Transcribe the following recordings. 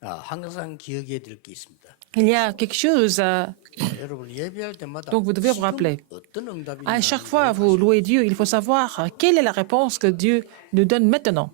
항상 기억해야 될 게 있습니다. Il y a quelque chose 여러분 예배할 때마다 dont vous devez vous rappeler. 지금 어떤 응답이 À chaque fois, 나오는지 vous louez Dieu, il faut savoir quelle est la réponse que Dieu nous donne maintenant.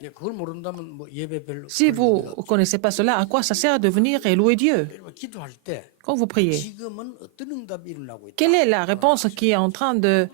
그걸 모른다면 뭐 예배 별로 Si vous ne connaissez pas cela, à quoi ça sert de venir et louer Dieu 여러분 기도할 때 quand vous priez? 지금은 어떤 응답이 일어나고 있다. Quelle est la réponse qui est en train de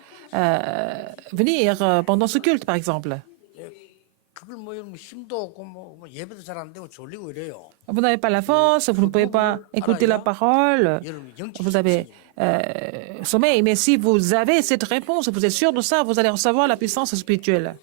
venir pendant ce culte, par exemple? 그걸 뭐 여러분 힘도 없고 뭐 예배도 잘 안 되고 졸리고 이래요. Vous n'avez pas la force, vous ne pouvez pas écouter la parole, 여러분 영적 vous avez sommeil. Mais si vous avez cette réponse, vous êtes sûr de ça, vous allez recevoir la puissance spirituelle.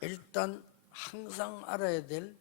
일단 항상 알아야 될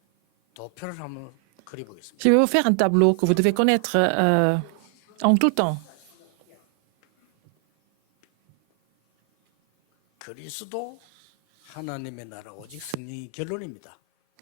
도표를 한번 그려보겠습니다. Je vais vous faire un tableau que vous devez connaître en tout temps. 그리스도 하나님의 나라 오직 성령이 결론입니다.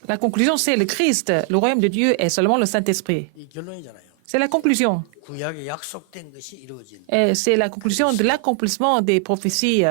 La conclusion, c'est le Christ. Le royaume de Dieu est seulement le Saint-Esprit. 이 결론이잖아요. C'est la conclusion. 구약에 약속된 것이 이루어진 Et c'est la conclusion de l'accomplissement des prophéties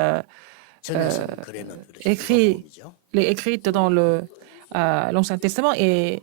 전에서 그래는 그랬죠. écrites dans l'Ancien Testament. Et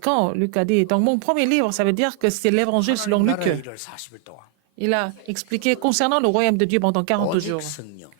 quand Luc a dit, dans mon premier livre, ça veut dire que c'est l'évangile selon Luc. 나라의 일을 40일 동안 Il a expliqué concernant le royaume de Dieu pendant 40 오직 jours. 성령.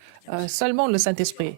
Seulement le Saint-Esprit.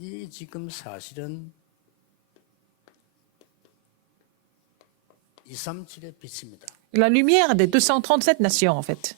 이 지금 사실은 237의 빛입니다. La lumière des 237 nations, en fait.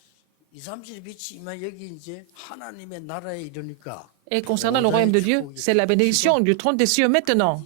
237의 빛이면 여기 이제 하나님의 나라에 이르니까 Et concernant le royaume de Dieu, c'est la bénédiction du trône des cieux maintenant.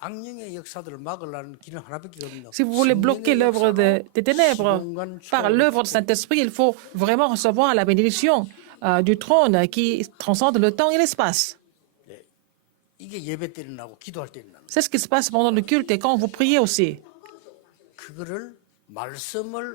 악령의 역사들을 막으려는 길은 하나밖에 없는. Si vous voulez bloquer l'œuvre des ténèbres par l'œuvre du Saint-Esprit, il faut vraiment recevoir la bénédiction du trône qui transcende le temps et l'espace. 이게 예배 때 일어나고 기도할 때 일어나는. C'est ce qui se passe pendant le culte et quand vous priez aussi. 그거를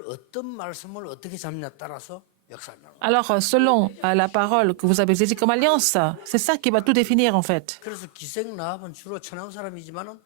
어떤 말씀을 어떻게 잡냐 따라서 역사가 나옵니다. Alors, selon la parole que vous avez saisie comme alliance, c'est ça qui va tout définir en fait. 그래서 기생 라합은 주로 천한 사람이지만은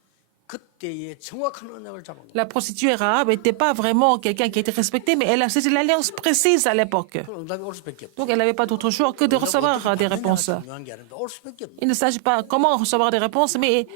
그때의 정확한 언약을 잡은 거예요. La prostituée Rahab n'était pas vraiment quelqu'un qui était respecté, mais elle a saisi l'alliance précise à l'époque. 그럼 응답이 올 수밖에 없죠. Donc, elle n'avait pas d'autre choix que de recevoir des réponses. 중요한 게 아닌데 올 수밖에 없는. Il ne s'agit pas comment recevoir des réponses, mais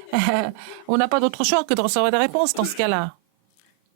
on n'a pas d'autre choix que de recevoir des réponses dans ce cas-là.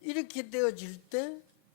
이렇게 되어질 때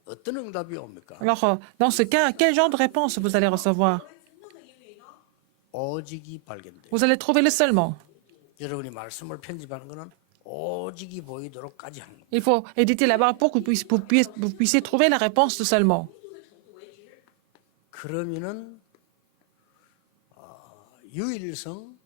어떤 응답이 옵니까? Alors, dans ce cas, quel genre de réponse vous allez recevoir? 오직이 발견돼요. Vous allez trouver le seulement. 여러분이 말씀을 편집하는 거는 오직이 보이도록까지 하는 거예요. Il faut éditer la barre pour que vous puissiez trouver la réponse de seulement. 그러면은 유일성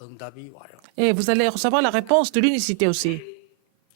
응답이 와요. Et vous allez recevoir la réponse de l'unicité aussi.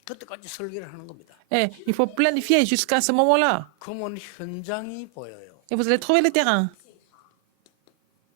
그때까지 설계를 하는 겁니다. Et il faut planifier jusqu'à ce moment-là. 그러면 현장이 보여요. Et vous allez trouver le terrain,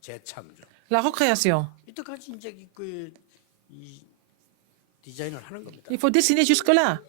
재창조. la recréation. 이때까지 이제 이 디자인을 하는 겁니다. Il faut dessiner jusque-là.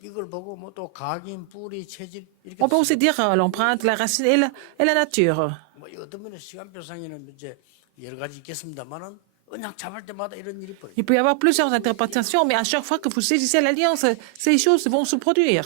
이걸 보고 뭐 또 각인, 뿌리, 체질 이렇게 On peut aussi dire l'empreinte, la racine et la nature. 뭐 어떤 분은 시간표상에는 이제 여러 가지 있겠습니다만은 언약 잡을 때마다 이런 일이 벌어요. Il peut y avoir plusieurs interprétations, mais à chaque fois que vous saisissez l'alliance, ces choses vont se produire.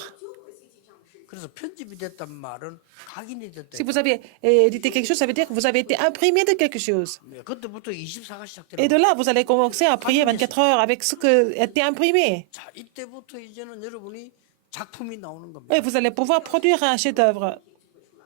그래서 편집이 됐단 말은 각인이 됐다. Si vous avez édité quelque chose, ça veut dire que vous avez été imprimé de quelque chose. 그때부터 24가 Et 시작되는. de là, vous allez commencer à prier 24 heures avec ce qui a été imprimé. 자, 이때부터 이제는 여러분이 작품이 나오는 겁니다. Et vous allez pouvoir produire un chef-d'œuvre.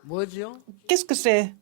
뭐죠? Qu'est-ce que c'est?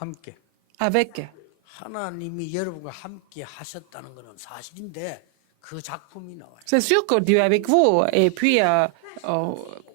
함께. Avec. 하나님이 여러분과 함께 하셨다는 것은 사실인데 그 작품이 나와요. C'est sûr que Dieu est avec vous. Et puis,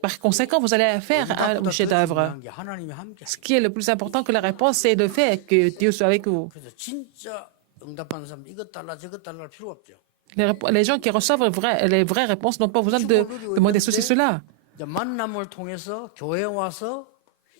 par conséquent, vous allez faire un 응답보다 더 chef-d'œuvre. 중요한 게 하나님이 함께. Ce qui est le plus important que la réponse, c'est le fait que Dieu soit avec vous. 그래서 진짜 응답하는 사람 이것 달라 저것 달라 할 필요 없죠. Les gens qui reçoivent les vraies réponses n'ont pas besoin de demander ceci, cela. 이제 만남을 통해서 교회 와서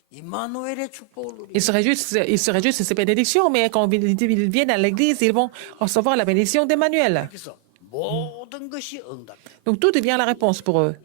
임마누엘의 축복을 누리고 Ils se réjouissent de ces bénédictions, mais quand ils viennent à l'église, ils vont recevoir la bénédiction d'Emmanuel. 그래서 모든 것이 응답이에요. Donc tout devient la réponse pour eux.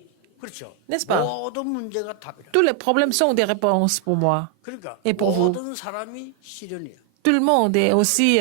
그렇죠. N'est-ce pas? 모든 문제가 답이라. Tous les problèmes sont des réponses pour moi. 그러니까 Et pour vous. 모든 사람이 실현이에요. Tout le monde est aussi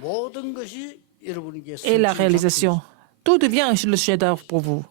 모든 것이 여러분에게 est la 성취의 réalisation. Tout devient le chef-d'œuvre pour vous.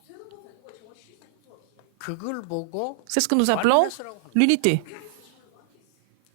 작품이에요. 그걸 보고 C'est ce que nous appelons l'unité.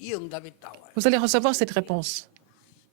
이 응답이 따와요. Vous allez recevoir cette réponse.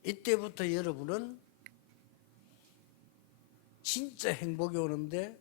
이때부터 여러분은 진짜 행복이 오는데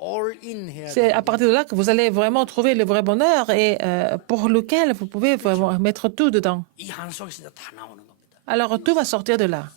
all in 해야 C'est à 돼요. partir de là que vous allez vraiment trouver le vrai bonheur et pour lequel vous pouvez vraiment mettre tout dedans. 이 한 속에서 이제 다 나오는 겁니다. Alors tout va sortir de là.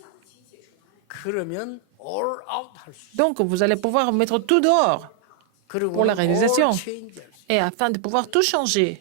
그러면 all out 할 수 있어요. Donc vous allez pouvoir mettre tout dehors 그리고 pour la réalisation. all change 할 수 있어요. et afin de pouvoir tout changer.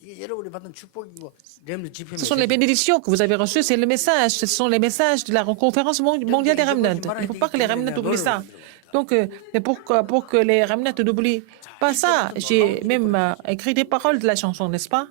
이게 여러분이 받은 축복이고 렘넌트 집회 Ce sont les bénédictions que vous avez reçues, c'est le message, ce sont les messages de la conférence mondiale des remnants. Il ne faut pas que les remnants oublient ça. Donc, mais pour que les remnants n'oublient pas ça, j'ai même écrit des paroles de la chanson, n'est-ce pas?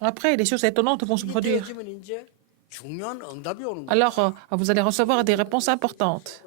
Après, les choses étonnantes vont se produire. 되어지면 이제 중요한 응답이 오는 거예요. Alors, vous allez recevoir des réponses importantes.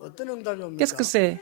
어떤 응답이 옵니까? Qu'est-ce que c'est?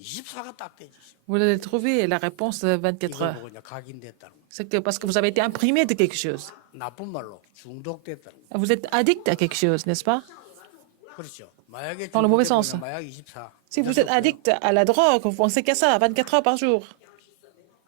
24가 딱 되지. Vous allez trouver la réponse 24 이걸 heures. 보고 이제 각인됐다는 거. C'est que parce que vous avez été imprimé de quelque chose. 나쁜 말로 중독됐다는 거. Vous êtes addict à quelque chose, n'est-ce pas? 그렇죠. 마약에 Dans le mauvais sens. 중독되면 마약 24. Si vous êtes addict à la drogue, vous pensez qu'à ça, 24 heures par jour.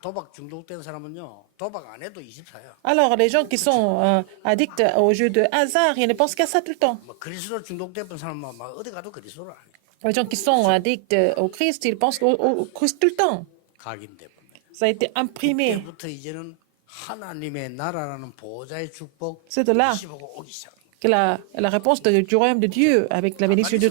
도박 중독된 사람은요. 도박 안 해도 24야. Alors, les gens qui sont addicts aux jeux de hasard, ils ne pensent qu'à ça tout le temps. 뭐 그리스도 중독된 사람은 막 어디 가도 그리스도라. Les gens qui sont addicts au Christ, ils pensent au Christ tout le temps. 각인돼 봅니다. Ça a été imprimé. 그때부터 이제는 하나님의 나라라는 보호자의 축복 C'est de là 보고 오기 시작. que la réponse du royaume de Dieu avec la bénédiction du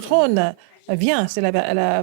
trône vient. C'est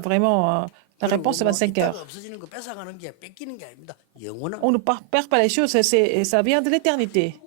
vraiment la réponse de 25 heures. 없어지는 거 뺏어가는 게 뺏기는 게 아닙니다. 영원한. On ne perd pas les choses, ça vient de l'éternité.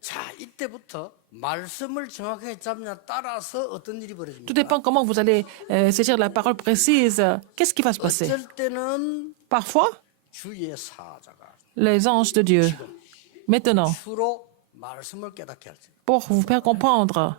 자, 이때부터 말씀을 정확하게 잡냐 따라서 어떤 일이 Tout 벌어집니다. dépend comment vous allez saisir la parole précise. Qu'est-ce qui va se passer? 어쩔 때는 Parfois, 주의 사자가 les anges de Dieu, maintenant, 주로 말씀을 깨닫게 할 때. pour vous faire comprendre,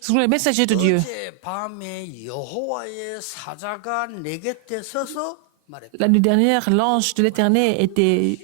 ce sont les messagers de Dieu. 어제 밤에 여호와의 사자가 내 곁에 서서 말했다. La nuit dernière, l'ange de l'Éternel était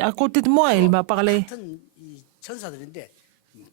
à côté de moi, il m'a parlé. 같은 이 천사들인데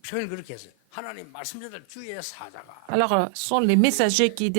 표현을 그렇게 했어요. 하나님 말씀 전달 주의 사자가. Alors, ce sont les messagers qui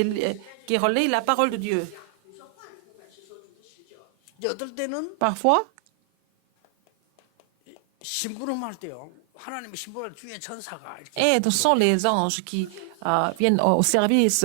relaient la parole de Dieu. 이제 어떨 때는 Parfois, 심부름할 때요. 하나님의 심부름할 주의 천사가 이렇게. et ce sont les anges qui viennent au service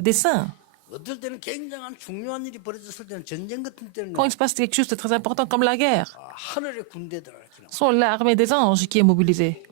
des saints. 어떨 때는 굉장한 중요한 일이 벌어졌을 때는 전쟁 같은 때는 Quand il se passe quelque chose de très important comme la guerre, 하늘의 군대들 이렇게 나와. ce sont l'armée des anges qui est mobilisée.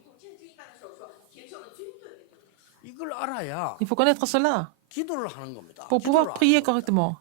이걸 알아야 Il faut connaître cela 기도를 하는 겁니다. pour pouvoir 기도를 prier correctement.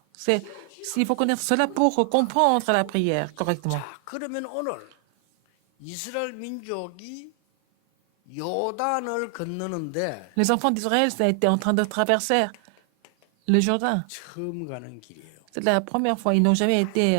Il faut connaître cela pour comprendre la prière correctement. 자, 그러면 오늘 이스라엘 민족이 요단을 건너는데 Les enfants d'Israël étaient en train de traverser le Jourdain. 처음 가는 길이에요. C'est la première fois. Ils n'ont jamais été,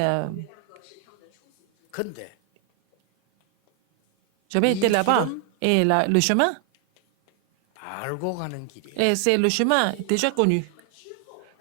근데 jamais été là-bas. Et le chemin, 알고 가는 길이에요. et c'est le chemin déjà connu.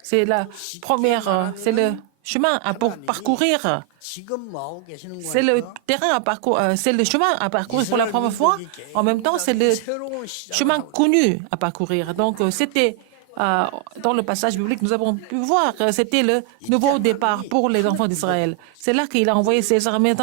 C'est la première, c'est le chemin à parcourir. 지금 뭐하고 계시는 C'est le 거니까 terrain à parcourir, c'est le chemin à parcourir pour la première fois. En même temps, c'est le 새로운 시작을 chemin 하고 connu à parcourir. Donc, c'était dans le passage biblique, nous avons pu voir que c'était le nouveau départ pour les enfants d'Israël. C'est là qu'il a envoyé ses armées,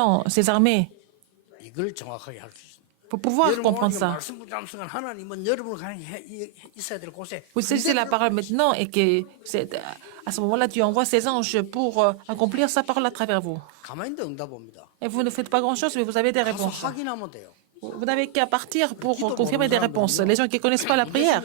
이걸 정확하게 할 수 있습니다. pour pouvoir 여러분 comprendre 오늘 ça. 말씀 붙잡으면 하나님은 여러분을 가는 있어야 될 곳에 Vous saisissez la parole maintenant et que à ce moment-là, Dieu envoie ses anges pour accomplir sa parole à travers vous. 가만히 있는데 응답 옵니다. Et vous ne faites pas grand-chose, mais vous avez des 가서 réponses. 확인하면 돼요. Vous n'avez qu'à partir pour confirmer des réponses. Les gens qui ne connaissent pas la prière,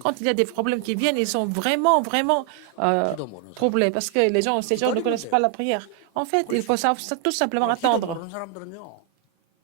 quand il y a des problèmes qui viennent, ils sont vraiment troublés parce que ces gens ne connaissent pas la prière. En fait, il faut tout simplement attendre. 모르는 사람들은요.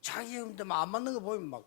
자기 때문에 안 맞는 거 보면 막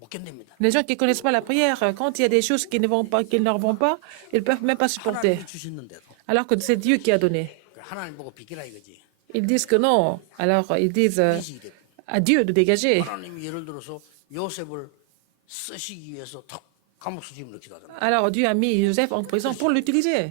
못 견딥니다. Les gens qui ne connaissent pas la prière, quand il y a des choses qui ne vont pas, qu'ils ne vont pas, ils ne peuvent même pas supporter. 하나님이 주시는데도 Alors que c'est Dieu qui a donné. 하나님 보고 비키라 이거지. Ils disent que non. Alors ils disent à Dieu de dégager. 하나님이 예를 들어서 요셉을 쓰시기 위해서 턱 감옥 수집을 기도하잖아요. Alors Dieu a mis Joseph en prison pour l'utiliser.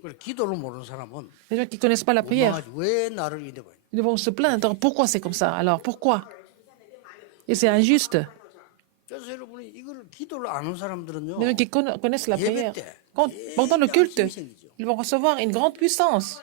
그래 기도를 모르는 사람은 Les gens qui ne connaissent pas la prière, 원망하지 왜 나를 이래 봐요? ils vont se plaindre. Pourquoi c'est comme ça? Alors pourquoi? Et c'est injuste. 그래서 여러분이 이걸 기도를 아는 사람들은요. Les gens qui connaissent la prière, pendant le culte, ils vont recevoir une grande puissance.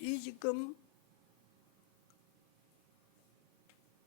이 지금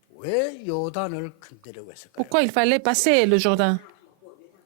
왜 요단을 건너려고 했을까요? Pourquoi il fallait passer le Jourdain?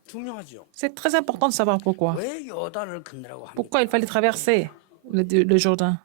중요하죠. C'est très important de savoir pourquoi. 왜 요단을 건너라고 합니까? Pourquoi il fallait traverser le Jourdain?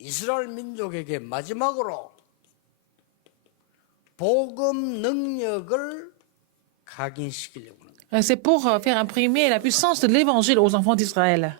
이스라엘 민족에게 마지막으로 복음 능력을 각인시키려고 하는 거예요. C'est pour faire imprimer la puissance de l'évangile aux enfants d'Israël.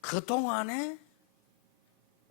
그동안에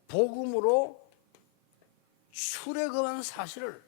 복음으로 출애굽한 사실을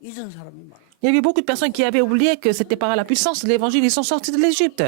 잊은 사람이 많아요. Il y avait beaucoup de personnes qui avaient oublié que c'était par la puissance de l'évangile ils sont sortis de l'Égypte,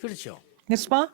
그렇죠. n'est-ce pas?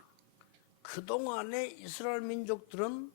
그동안에 이스라엘 민족들은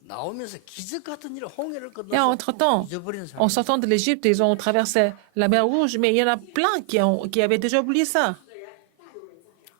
나오면서 기적 같은 일을 홍해를 Et 건너서 entre-temps, 잊어버린 en 사람. sortant de l'Égypte, ils ont traversé la mer Rouge, mais il y en a plein qui avaient déjà oublié ça.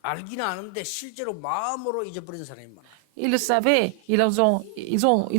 알기는 아는데 실제로 마음으로 잊어버린 사람이 많아요. Ils le savaient, ils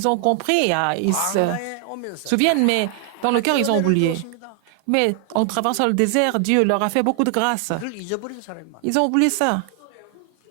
ont compris, ils se 광야에 오면서 souviennent, mais dans le cœur, ils ont 은혜를 oublié. 주었습니다. Mais en traversant le désert, Dieu leur a fait beaucoup de grâce. 그걸 잊어버린 사람이 많아요. Ils ont oublié ça.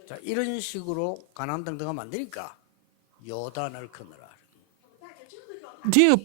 자, 이런 식으로 가나안 땅 들어가면 안 되니까 요단을 건너라. Dieu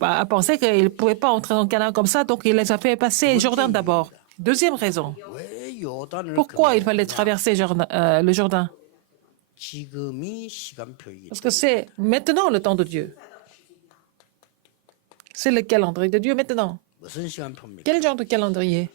a pensé qu'il ne pouvait pas entrer dans le Canaan comme ça, donc il les a fait passer Jourdain d'abord. Deuxième raison. 왜 요단을 Pourquoi il 건너냐? fallait traverser le Jourdain? 지금이 시간표이기 Parce que c'est maintenant le temps de Dieu. C'est le calendrier de Dieu maintenant. 무슨 시간표입니까? Quel genre de calendrier?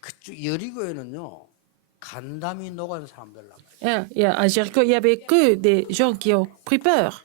그쪽 여리고에는요 간담이 녹은 사람들 남아요. À Jéricho, il n'y avait que des gens qui ont pris peur.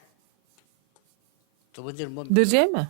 두 번째는 뭡니까? Deuxième,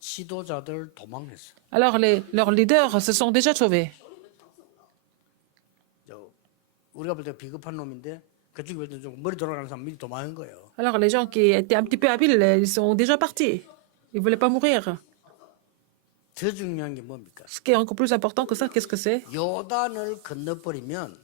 지도자들 도망했어. alors leurs leaders se sont déjà sauvés. 우리가 볼 때 비겁한 놈인데 그쪽에 볼때 좀 머리 돌아가는 사람 미리 도망한 거예요. Alors les gens qui étaient un petit peu habiles, ils sont déjà partis. Ils ne voulaient pas mourir. 더 중요한 게 뭡니까? Ce qui est encore plus important que ça, qu'est-ce que c'est? 요단을 건너버리면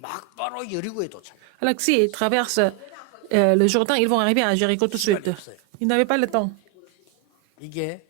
막바로 여리고에 도착해요. Alors que s'ils traversent le Jourdain, ils vont arriver à Jéricho tout de suite. Ils n'avaient pas le temps. 이게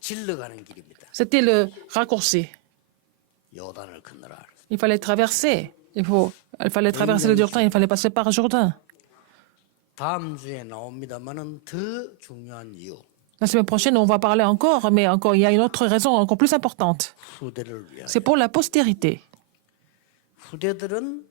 질러가는 길입니다. C'était le raccourci. 요단을 건너라. Il fallait traverser. Il fallait traverser le Jourdain, il fallait passer par Jourdain. 다음 주에 나옵니다만은 더 중요한 이유. La semaine prochaine, on va parler encore, mais encore, il y a une autre raison encore plus importante. 후대를 위하여. C'est pour la postérité. 후대들은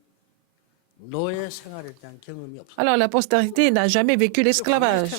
노예 생활에 대한 경험이 없어요. Alors, la postérité n'a jamais vécu l'esclavage.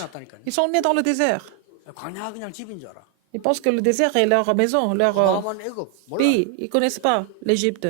Ils sont nés dans le désert. 광야가 그냥 집인 줄 알아. Ils pensent que le désert est leur maison, leur 마음은 애굽 몰라. pays. Ils ne connaissent pas l'Égypte.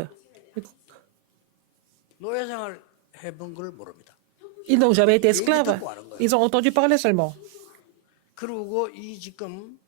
노예 생활 해본 걸 모릅니다. Ils n'ont jamais été esclaves. Ils ont entendu parler seulement. 그리고 이 지금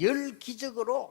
열 기적으로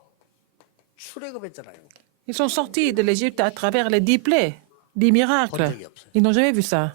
출애굽했잖아요. Ils sont sortis de l'Égypte à travers les 10 plaies, 10 miracles. Ils n'ont jamais vu ça.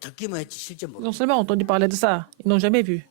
듣기만 했지 실제 모르. Ils ont seulement entendu parler de ça. Ils n'ont jamais vu.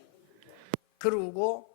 그리고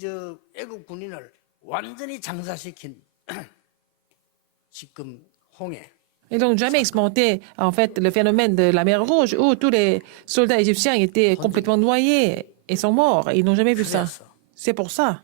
저 애굽 군인을 완전히 장사시킨 지금 홍해. Ils n'ont jamais expérimenté, en fait, le phénomène de la mer Rouge où tous les soldats égyptiens étaient complètement noyés et sont morts. Ils n'ont jamais vu ça. C'est pour ça.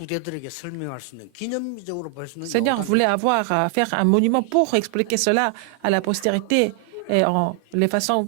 후대들에게 설명할 수 있는 기념비적으로 볼 수 있는 Seigneur voulait avoir à faire un monument pour expliquer cela à la postérité et en les faisant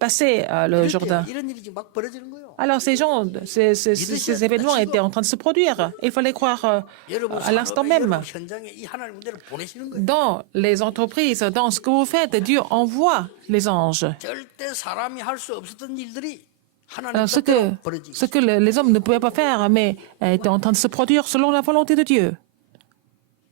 passer le Jourdain. 이런 일이 지금 막 벌어지는 거예요. Alors ces gens, ces événements étaient en train de se produire. Il fallait croire 여러분 à l'instant 산업에, même. 여러분 현장에 이 하나님 문제를 보내시는 거예요. Dans les entreprises, dans ce que vous faites, Dieu envoie les anges. 절대 사람이 할 수 없었던 일들이 하나님 Alors, 뜻대로 벌어지고 ce que les hommes ne pouvaient pas faire, mais étaient en train de se produire selon la volonté de Dieu.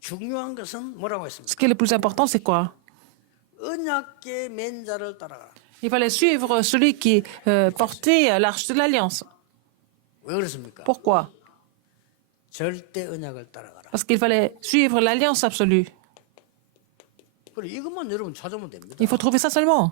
중요한 것은 뭐라고 Ce 했습니까? qui est le plus important, c'est quoi? 언약계 맨 자를 따라가라. Il fallait suivre celui qui portait l'arche de l'Alliance. 왜 그렇습니까? Pourquoi? 절대 언약을 따라가라. Parce qu'il fallait suivre l'Alliance absolue. 그래 이것만 여러분 찾으면 됩니다. Il faut trouver ça seulement.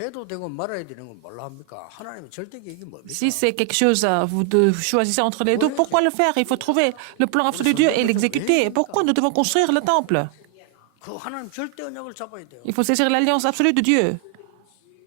해도 되고 말아야 되는 건 뭘로 합니까? 하나님의 절대 계획이 뭡니까? Si c'est quelque chose, vous choisissez entre les deux, pourquoi le faire? Il faut trouver le plan absolu de Dieu et l'exécuter. Pourquoi nous devons construire le temple? 그 하나님 절대 언약을 잡아야 돼요. Il faut saisir l'alliance absolue de Dieu.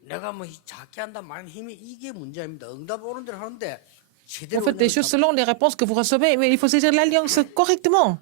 내가 뭐 작게 한다 많은 힘이 이게 문제입니다. 응답 오는 대로 하는데 Vous 제대로 faites des choses selon les réponses que vous recevez, mais il faut saisir l'alliance correctement.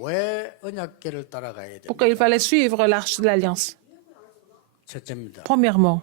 왜 언약계를 따라가야 돼요? Pourquoi il fallait suivre l'arche de l'alliance? 첫째입니다. Premièrement,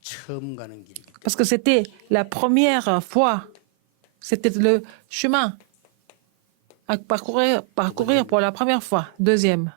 처음 가는 길이기 때문에. parce que c'était la première fois, c'était le chemin à parcourir pour la première fois. Deuxième,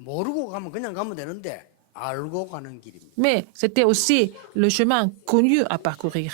모르고 가면 그냥 가면 되는데 알고 가는 길입니다. mais c'était aussi le chemin connu à parcourir.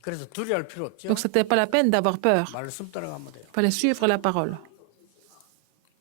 그래서 두려워할 필요 없죠. Donc, c'était pas la peine d'avoir peur. 말씀 따라가면 돼요. Il fallait suivre la parole.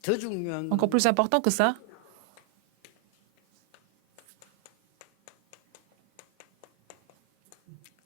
더 중요한 건 Encore plus important que ça,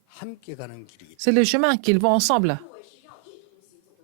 함께 가는 길이기 c'est le chemin qu'ils vont ensemble.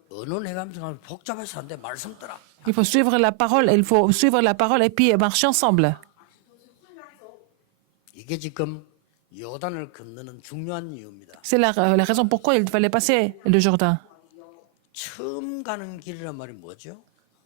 때문에 어느 내감정 가면 복잡해서 안 돼. 말씀 따라. Il faut suivre la parole, il faut suivre la parole et puis marcher ensemble. 이게 지금 요단을 건너는 중요한 이유입니다. C'est la raison pourquoi il fallait passer le Jourdain. 처음 가는 길이란 말이 뭐죠?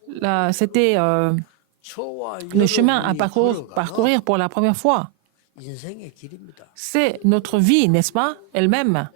Là, c'était 저와 le chemin à 여러분이 parcourir pour la première fois. 인생의 길입니다. C'est notre vie, n'est-ce pas, elle-même.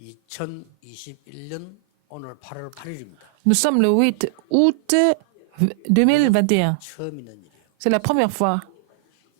2021년 오늘 8월 8일입니다. Nous sommes le 8 août 2021. 처음 있는 일이에요. C'est la première fois.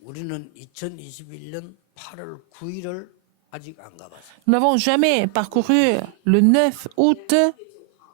우리는 2021년 8월 9일을 아직 안 가봤어요. Nous n'avons jamais parcouru le 9 août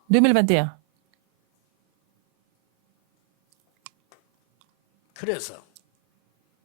2021. 그래서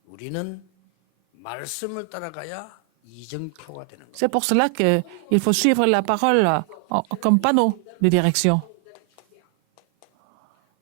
우리는 말씀을 따라가야 이정표가 되는 거예요. C'est pour cela qu'il faut suivre la parole comme panneau de direction.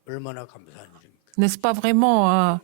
얼마나 감사한 일입니까? N'est-ce pas vraiment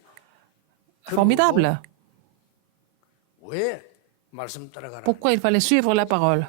formidable? 왜 말씀 따라가라? Pourquoi il fallait suivre la parole?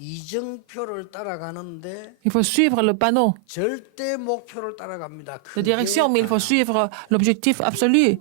이정표를 따라가는데 Il faut suivre le panneau 절대 목표를 따라갑니다. de direction, mais il faut suivre l'objectif absolu.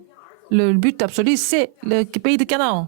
Le but absolu, c'est le pays de Canaan.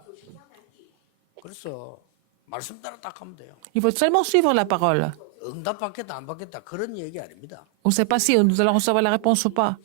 그래서 말씀 따라 딱 하면 돼요. Il faut seulement suivre la parole. 응답 받겠다 안 받겠다 그런 얘기 아닙니다. On ne sait pas si nous allons recevoir la réponse ou pas.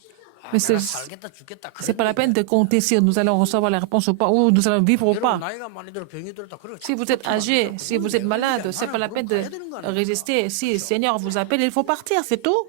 Mais 내가 c'est 살겠다 죽겠다 n'est 그런 pas la 얘기 peine de compter si nous allons recevoir la réponse ou pas, ou nous allons vivre ou 여러분 pas. 나이가 많이 들어 병이 들었다 그러고 Si vous êtes âgé, si vous êtes malade, c'est pas la peine de résister. Si le Seigneur vous appelle, il faut partir, c'est tout.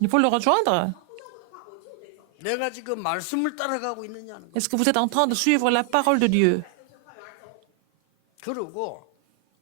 Il faut le rejoindre. 내가 지금 말씀을 따라가고 있느냐는 거. Est-ce que vous êtes en train de suivre la parole de Dieu? 그러고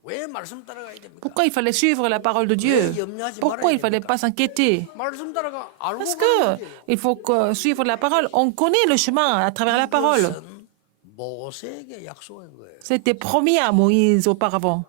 왜 말씀 따라가야 됩니까? Pourquoi il fallait suivre la parole de Dieu? Pourquoi il ne fallait pas s'inquiéter? 말씀 따라가 알고 Parce 가는 que 거지. il faut suivre la parole. On connaît le chemin à travers la parole. 이것은 모세에게 약속한 거예요. C'était promis à Moïse auparavant,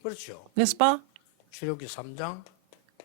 그렇죠. n'est-ce pas? 출애굽기 3장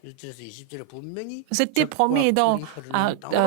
1절에서 20절에 분명히 C'était promis dans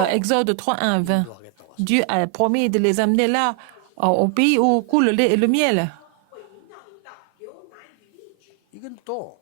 Exode 3, 1, 20. Dieu a promis de les amener là, au pays où coule le lait et le miel. 이건 또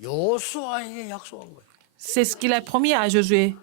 여호수아에게 약속한 거예요. C'est ce qu'il a promis à Josué.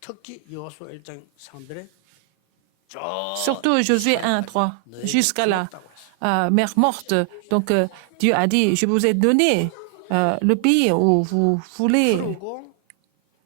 특히 여호수아 1장 3절에 Surtout Josué 1, 3, jusqu'à la mer morte. Donc Dieu a dit, je vous ai donné le pays où vous foulez, 그리고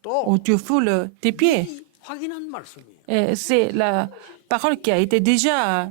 où 또 tu foules tes pieds. 확인한 말씀이에요. Et c'est la parole qui a été déjà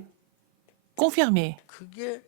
confirmée. 그게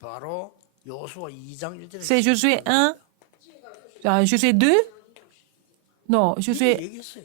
바로 여호수아 2장 1절에 C'est Josué 1, Josué 2, non, Josué 얘기했어요.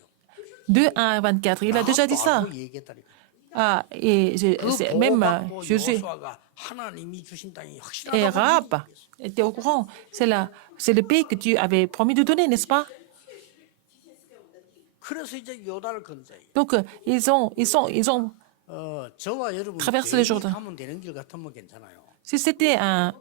2, 1 à 24. Il a déjà dit ça. 나하고 얘기했다니까. Ah, et c'est même Josué 여호수아가 하나님이 주신 땅이 et 확실하다고 Rahab étaient au courant. C'est le pays que tu avais promis de donner, n'est-ce pas? 그래서 이제 요단을 건너요. Donc, ils ont 저와 여러분 traversé le Jourdain. 가면 되는 길 같으면 괜찮아요. Si c'était un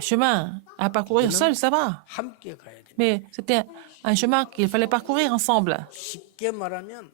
chemin à parcourir seul, ça va. 함께 가야 돼. Mais c'était un chemin qu'il fallait parcourir ensemble. 쉽게 말하면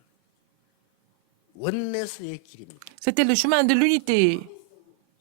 원네스의 길입니다. C'était le chemin de l'unité.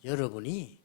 여러분이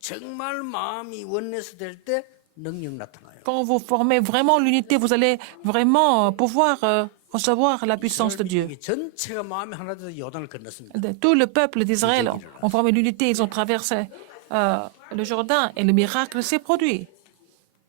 정말 마음이 원네스 될 때 능력 나타나요. Quand vous formez vraiment l'unité, vous allez vraiment pouvoir recevoir la puissance de Dieu. 이게 전체가 마음이 하나 돼서 요단을 건넜습니다. Tout le peuple d'Israël ont formé l'unité, ils ont traversé le Jourdain et le miracle s'est produit.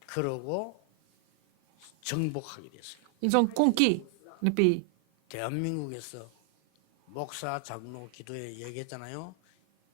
그러고 정복하게 됐어요. Ils ont conquis le pays. 대한민국에서 목사 장로 기도에 얘기했잖아요.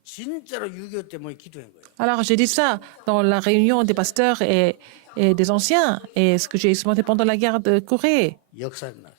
진짜로 6.25 때문에 기도한 거예요. Alors, j'ai dit ça dans la réunion des pasteurs et des anciens, et ce que j'ai expérimenté pendant la guerre de Corée. 역사가 났어요.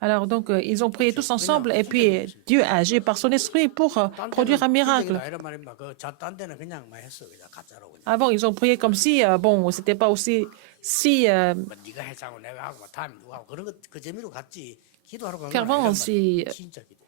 Alors, donc, ils ont prié tous ensemble, et puis Dieu a agi par son esprit pour produire un miracle. 아니란 말입니다. 딴 데는 그냥 했어. 그냥 가짜로 그냥. Avant, ils ont prié comme si, bon, c'était pas aussi si 네가 해자고 내가 하고 다음에 누가 하고 그런 그 재미로 갔지. 기도하러 간 fervent, si 진짜 기도.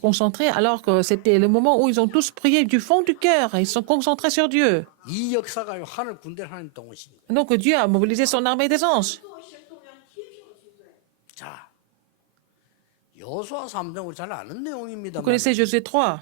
concentrés, alors que c'était le moment où ils ont tous prié du fond du cœur. Ils sont concentrés sur Dieu. 이 역사가 하늘 군대를 하는 동시입니다. Donc, Dieu a mobilisé son armée des anges. 자, 여호수아 3장 우리 잘 아는 내용입니다. Vous connaissez Josué 3.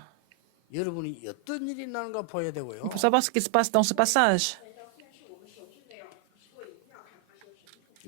여러분이 어떤 일이 나는가 봐야 되고요. Il faut savoir ce qui se passe dans ce passage.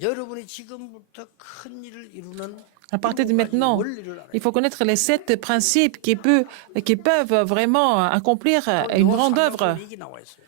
여러분이 지금부터 큰 일을 이루는 À partir de maintenant, il faut connaître les 7 principes qui peuvent vraiment accomplir une grande œuvre. 얘기 나와 있어요.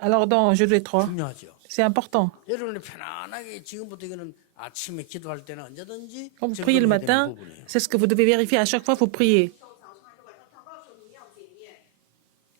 Alors dans Josué 3, 중요하죠. c'est important. 여러분이 편안하게 지금부터 이거는 아침에 기도할 때는 언제든지 Quand vous priez le 점검해야 되는 matin, 부분이에요. c'est ce que vous devez vérifier à chaque fois que vous priez.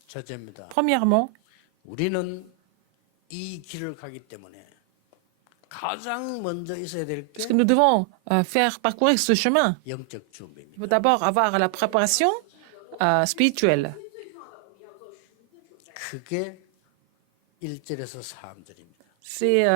첫째입니다. Premièrement, 우리는 이 길을 가기 때문에 가장 먼저 있어야 될 게 parce que nous devons faire parcourir ce chemin. 영적 준비입니다. Il faut d'abord avoir la préparation spirituelle. 그게 1절에서 3절입니다. C'est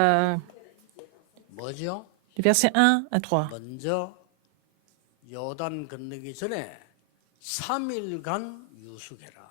뭐죠? les versets 1 à 3. 먼저 요단 건너기 전에 3일간 유숙해라.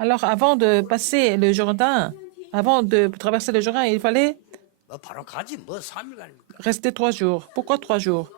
Alors, avant de passer le Jourdain, avant de traverser le Jourdain, il fallait 뭐 바로 가지 뭐 3일간입니까? rester 3 jours. Pourquoi 3 jours?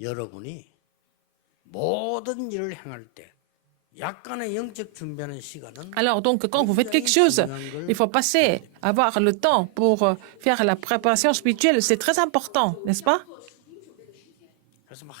여러분이 모든 일을 행할 때 약간의 영적 준비하는 시간은 Alors, donc, quand vous faites quelque chose, il faut passer, avoir le temps pour faire la préparation spirituelle. C'est très important, n'est-ce pas? 그래서 막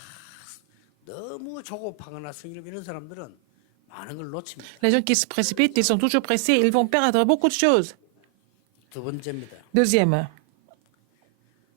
너무 조급하거나 성의를 이런 사람들은 많은 걸 놓칩니다. Les gens qui se précipitent, ils sont toujours pressés, ils vont perdre beaucoup de choses. 두 번째입니다. Deuxième,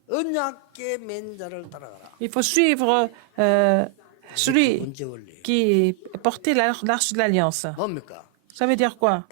언약계 맨자를 따라가라. il faut suivre 두 celui 번째 원리. qui portait l'arche de l'Alliance. 뭡니까? Ça veut dire quoi?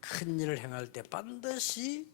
큰 일을 행할 때 반드시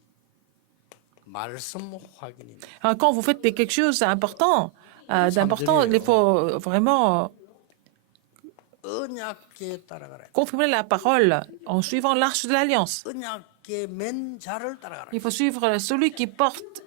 말씀 확인입니다. Alors, quand vous faites quelque chose d'important, il faut vraiment 언약계에 따라가라. confirmer la parole en suivant l'arche de l'Alliance. 언약계 맨자를 따라가라. Il faut suivre celui qui porte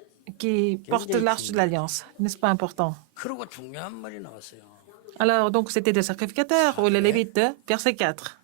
l'arche de l'Alliance. N'est-ce pas important? 그리고 중요한 말이 나왔어요. Alors, donc, c'était des sacrificateurs ou les Lévites, verset 4.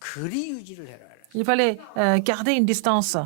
거리 유지를 해라. Il fallait garder une distance.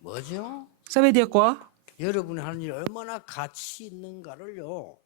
뭐죠? Ça veut dire quoi? 여러분이 하는 일이 얼마나 가치 있는가를요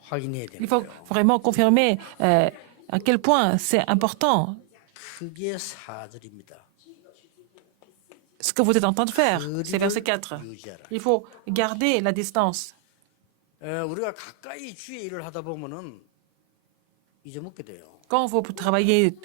확인해야 되는 Il faut 거예요. vraiment confirmer à quel point c'est important 그게 4절입니다. ce que vous êtes en train de faire. C'est verset 4. 유지하라. Il faut garder la distance. 우리가 가까이 주의 일을 하다 보면은 잊어먹게 돼요. Quand vous travaillez,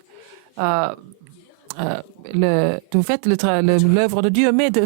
vous faites l'œuvre de Dieu, mais de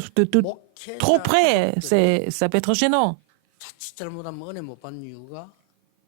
trop près, ça peut être gênant. 자칫 잘못하면 은혜 못 받는 이유가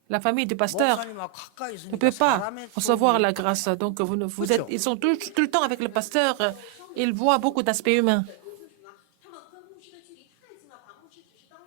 La famille du pasteur 목사님하고 가까이 ne 있으니까 peut pas 사람의 recevoir la grâce. Donc, ils sont tout le temps avec le pasteur. Ils voient beaucoup d'aspects humains.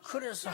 그래서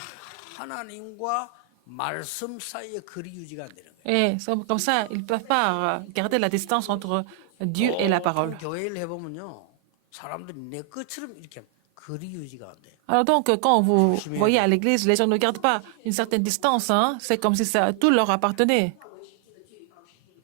하나님과 말씀 사이의 거리 유지가 안 되는 거예요. Et comme ça, ils ne peuvent pas garder la distance entre Dieu et la parole. 교회 일 해보면요, 사람들이 내 것처럼 이렇게 거리 유지가 안 돼. Alors donc, quand vous voyez à l'église, les gens ne gardent pas une certaine distance. Hein? C'est comme si tout leur appartenait.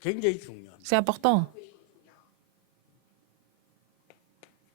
굉장히 중요합니다. C'est important.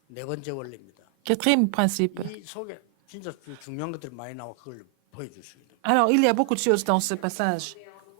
네 번째 원리입니다. Quatrième principe. 이 속에 진짜 중요한 것들이 많이 나와 그걸 보여주시거든요. Alors, il y a beaucoup de choses dans ce passage.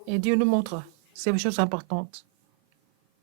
Et Dieu nous montre ces choses importantes.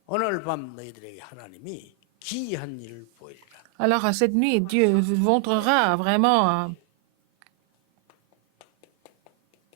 오늘 밤 너희들에게 하나님이 기이한 일을 보이리라. Alors, cette nuit, Dieu vous montrera vraiment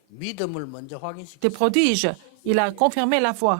믿음을 먼저 확인시켜. des prodiges. Il a confirmé la foi.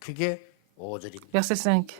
그게 5절입니다. Verset 5.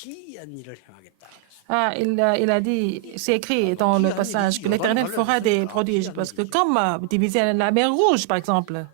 희한 일을 행하겠다. Ah, il a dit, c'est écrit dans le passage que l'Éternel fera des prodiges. Parce que comme diviser la mer Rouge, par exemple,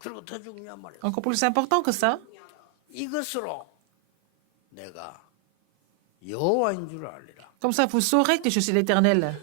그리고 더 중요한 말이에요. encore plus important que ça, 이것으로 내가 여호와인 줄 알리라. comme ça vous saurez que je suis l'Éternel.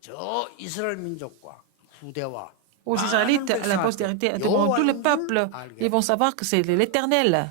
저 이스라엘 민족과 후대와 Aux Israélites, à la postérité, devant tout le peuple, ils vont savoir que c'est l'Éternel.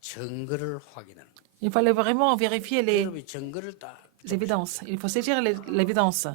증거를 확인하는 거예요. Il fallait vraiment vérifier les 여러분이 증거를 딱 évidences. Il faut saisir l'évidence.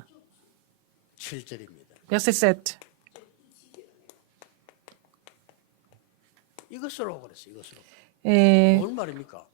7절입니다. Verset 7. 이것으로 그랬어요. 이것으로. Et 뭔 말입니까?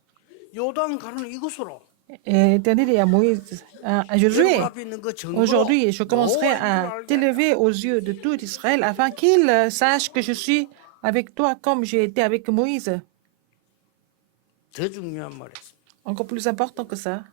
요단 가는 이것으로. l'Éternel dit à Moïse, à Josué, 여러분 앞에 있는 그 증거로 aujourd'hui, je commencerai 여호와인 줄 à 알게 t'élever aux yeux de tout Israël afin qu'ils sachent que je suis avec toi comme j'ai été avec Moïse. 더 중요한 말이었습니다. Encore plus important que ça.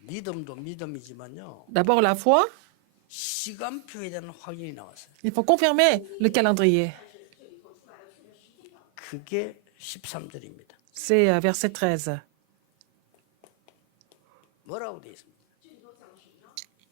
믿음도 믿음이지만요. D'abord la foi, 시간표에 대한 확인이 나왔어요. il faut confirmer le calendrier. 그게 13절입니다. C'est verset 13. 뭐라고 되어 있습니까?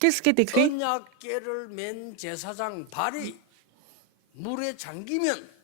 Qu'est-ce qui est écrit? 언약궤를 맨 제사장 발이 물에 잠기면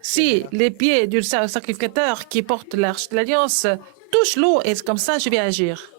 Si les pieds du sacrificateur qui porte l'arche de l'alliance touchent l'eau, et c'est comme ça je vais agir.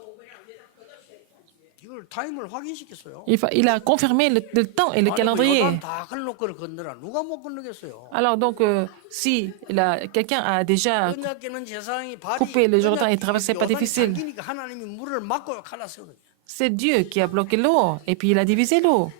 이걸 타임을 확인시켰어요. Il a confirmé le temps et le calendrier. 요단 다 건너거를 건너라. 누가 못 건너겠어요? Alors donc, si quelqu'un a déjà 언약궤는 제사장이 발이 coupé le Jourdain et 언약궤 traversé pas 요단이 difficile, 잠기니까 하나님이 물을 막고 갈라세우는 거예요. c'est Dieu qui a bloqué l'eau et puis il a divisé l'eau.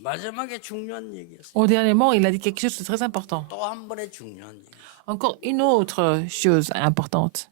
마지막에 중요한 얘기였어요. Au dernier moment, il a dit quelque chose de très important. 또 한 번의 중요한 얘기. Encore une autre chose importante.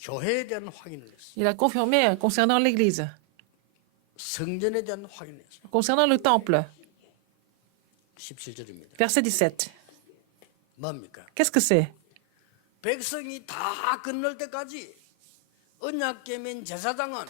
교회에 대한 확인을 했어요. Il a confirmé concernant l'Église, 성전에 대한 확인을 했어요. concernant le temple. 17절입니다. Verset 17. 뭡니까? Qu'est-ce que c'est? 백성이 다 건널 때까지 언약궤 맨 제사장은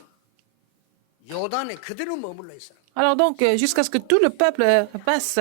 요단에 그대로 머물러 있어요. Alors donc, jusqu'à ce que tout le peuple passe,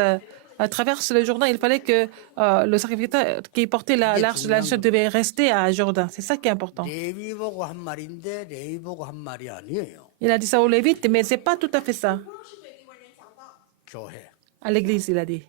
traverse le Jourdain, il fallait que le sacrificateur qui portait l'arche de l'alliance devait rester à Jourdain. C'est ça qui est important. 레위 보고 한 말인데 레위 보고 한 말이 아니에요. Il a dit ça aux Lévites, mais c'est pas tout à fait ça. 교회. À l'Église, il a dit.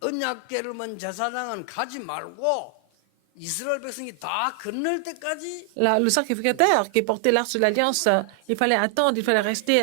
언약궤를 맨 제사장은 가지 말고 이스라엘 백성이 다 건널 때까지 Le sacrificateur qui portait l'arche de l'alliance, il fallait attendre, il fallait rester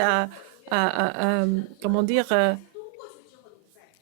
comment dire,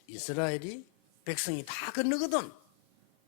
이스라엘이 백성이 다 건너거든.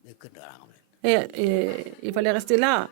내 건너라. et il fallait rester là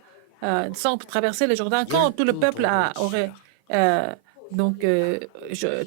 sans traverser le Jourdain. Quand tout le peuple aurait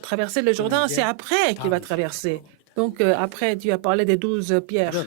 traversé le Jourdain, c'est après qu'il va traverser. Donc après, Dieu a parlé des 12 pierres.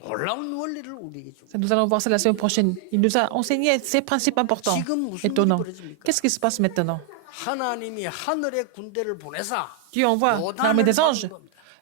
놀라운 원리를 우리에게 줍니다. Ça, nous allons voir ça la semaine prochaine. Il nous a enseigné ces principes importants, étonnants. Qu'est-ce qui se passe maintenant? 하나님이 하늘의 군대를 보내사 Dieu envoie l'armée des anges.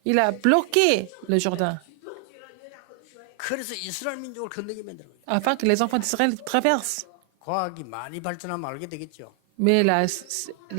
Il a bloqué le Jourdain 그래서 이스라엘 민족을 건너게 만드는 거예요. afin que les enfants d'Israël traversent. 과학이 많이 발전하면 알게 되겠죠. Mais la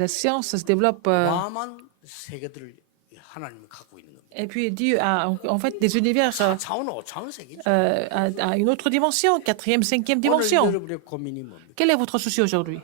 science se développe. 어마어마한 세계들을 하나님이 갖고 있는 겁니다. Et puis Dieu a en fait des univers 4차원, 5차원 세계죠. à une autre dimension, quatrième, cinquième 오늘 dimension. 여러분의 고민이 뭡니까? Quel est votre souci aujourd'hui?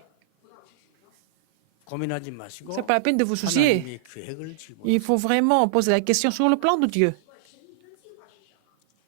고민하지 마시고 C'est pas la peine de vous soucier. 하나님의 계획을 질문. Il faut vraiment poser la question sur le plan de Dieu.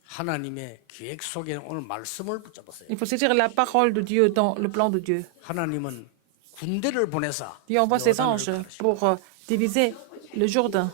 하나님의 계획 속에 오늘 말씀을 붙잡으세요. Il faut saisir la parole de Dieu dans le plan de Dieu. 하나님은 군대를 보내사 Dieu envoie ses 요단을 anges 가르치고 pour diviser le Jourdain.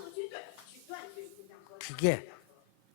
그게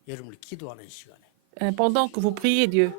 여러분이 기도하는 시간에 Pendant que vous priez Dieu,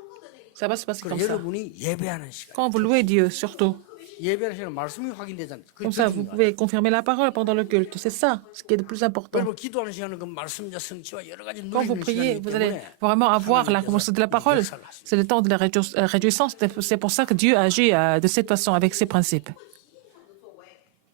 ça va se passer comme ça. 여러분이 예배하는 시간. Quand vous louez Dieu, surtout. 예배하는 시간 말씀이 확인되잖아요. Comme ça, vous pouvez confirmer la parole pendant le culte. C'est ça, ce qui est le plus important. 여러분 기도하는 시간은 그 말씀과 성취와 여러 가지 Quand vous 누리는 priez, 시간이기 vous allez 때문에 vraiment avoir la commencée de la parole. C'est le temps de la réjouissance. C'est pour ça que Dieu agit de cette façon, avec ses principes.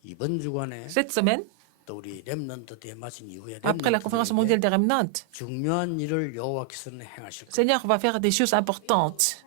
이번 주간에 Cette semaine, 또 우리 렘넌트 대마신 이후에 après la conférence mondiale des remnants, 중요한 일을 여호와께서는 행하실 거예요. le Seigneur va faire des choses importantes.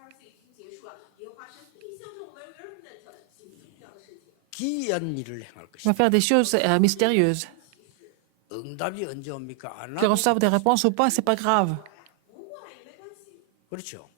기이한 일을 행할 va 것이다. faire des choses mystérieuses. 응답이 언제 옵니까? 안 Qu'ils 하고 reçoivent des réponses ou pas, c'est pas grave. 그렇죠.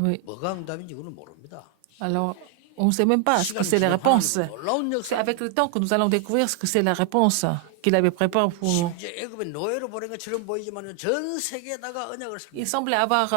Oui. 뭐가 응답인지 그는 모릅니다. Alors, on ne sait même pas ce que 시간 c'est la 지나면 réponse. 하나님은 놀라운 C'est 역사. avec le temps que nous allons découvrir ce que c'est la réponse qu'il avait préparée pour nous. 심지어 애굽에 노예로 보낸 것처럼 보이지만 전 세계에다가 언약을 Il 설명. semblait avoir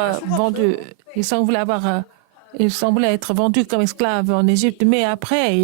il semblait être vendu comme esclave en Égypte, mais après,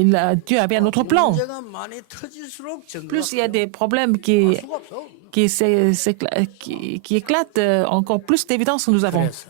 Dieu avait un autre plan. 문제가 많이 터질수록 Plus il y a 증거가 des problèmes 알 수가 없어. qui éclatent, encore plus d'évidence que nous avons. 그래서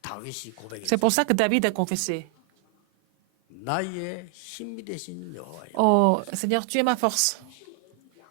다윗이 고백했어. C'est pour ça que David a confessé. 나의 힘이 되신 여호와여, Oh Seigneur, tu es ma force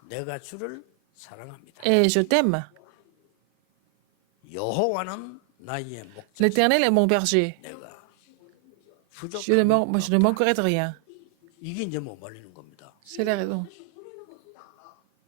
내가 주를 사랑합니다. et je t'aime. 여호와는 나의 목자. L'Éternel est mon berger. 내가 Je ne manquerai de rien. 이게 이제 못 말리는 겁니다. C'est la raison.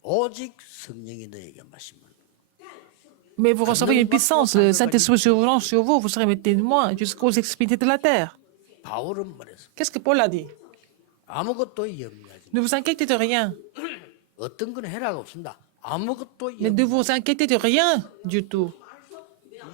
오직 성령이 너에게 마시면 Mais vous recevrez une puissance, le Saint-Esprit survenant sur vous, vous serez mes témoins jusqu'aux extrémités de la terre. 바울은 말했어. Qu'est-ce que Paul a dit? 아무것도 염려하지 마. Ne vous inquiétez de rien. 어떤 건 해라가 없습니다. 아무것도 Mais ne vous inquiétez de rien du tout.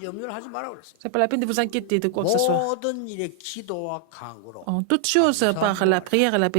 염려를 하지 마라 그랬어요. C'est pas la peine de vous inquiéter de quoi que ce soit. 모든 일에 기도와 간구로 En toute chose, par la prière et la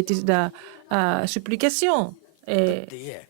supplication et 그때에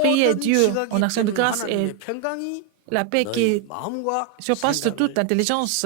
priez 모든 Dieu 지각이 en action de 있는 grâce 하나님의 et 평강이 la paix 너희 qui 마음과 surpasse toute 생각을 intelligence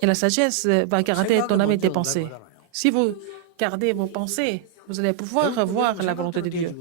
et la sagesse va garder ton âme et tes pensées. Si vous gardez vos pensées, vous allez pouvoir voir la volonté de Dieu.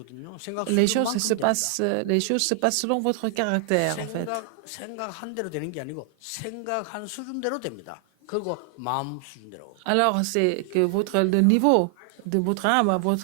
Les choses se passent selon votre caractère, en fait. 생각한 대로 되는 게 아니고 생각한 수준대로 됩니다. 그리고 마음 수준대로. Alors, c'est que le niveau de votre âme, vos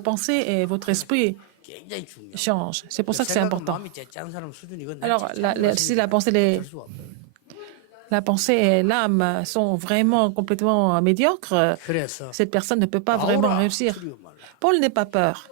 pensées et votre esprit 굉장히 중요해요. changent. C'est pour ça que c'est 생각은 important. 마음이 째짠 사람 수준이건 Alors, si la pensée et l'âme sont vraiment complètement médiocres, 그래서 cette personne ne peut pas vraiment 바울아, réussir. 두려워 말라. Paul n'est pas peur.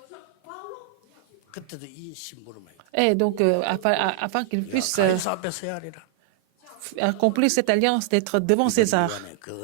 그때도 이 심부름을 Et donc, afin qu'il puisse 가이사 앞에 서야 하리라. accomplir cette alliance d'être devant César,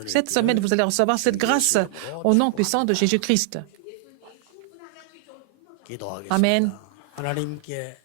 cette semaine, vous allez recevoir cette grâce au nom puissant de Jésus-Christ. 기도하겠습니다. 아멘. 하나님께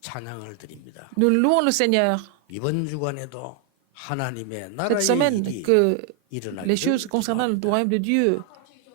찬양을 드립니다. Nous louons le Seigneur. 이번 주간에도 하나님의 Cette 나라의 semaine, 일이 que les 일어나기를 choses concernant le royaume de Dieu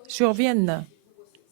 surviennent.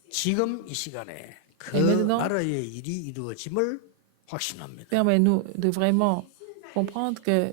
지금 이 시간에 그 Et maintenant, 나라의 일이 이루어짐을 확신합니다. permets-nous de vraiment comprendre que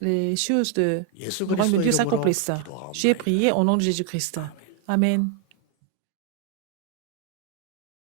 les choses du royaume de Dieu s'accomplissent. J'ai prié au nom de Jésus-Christ. Amen.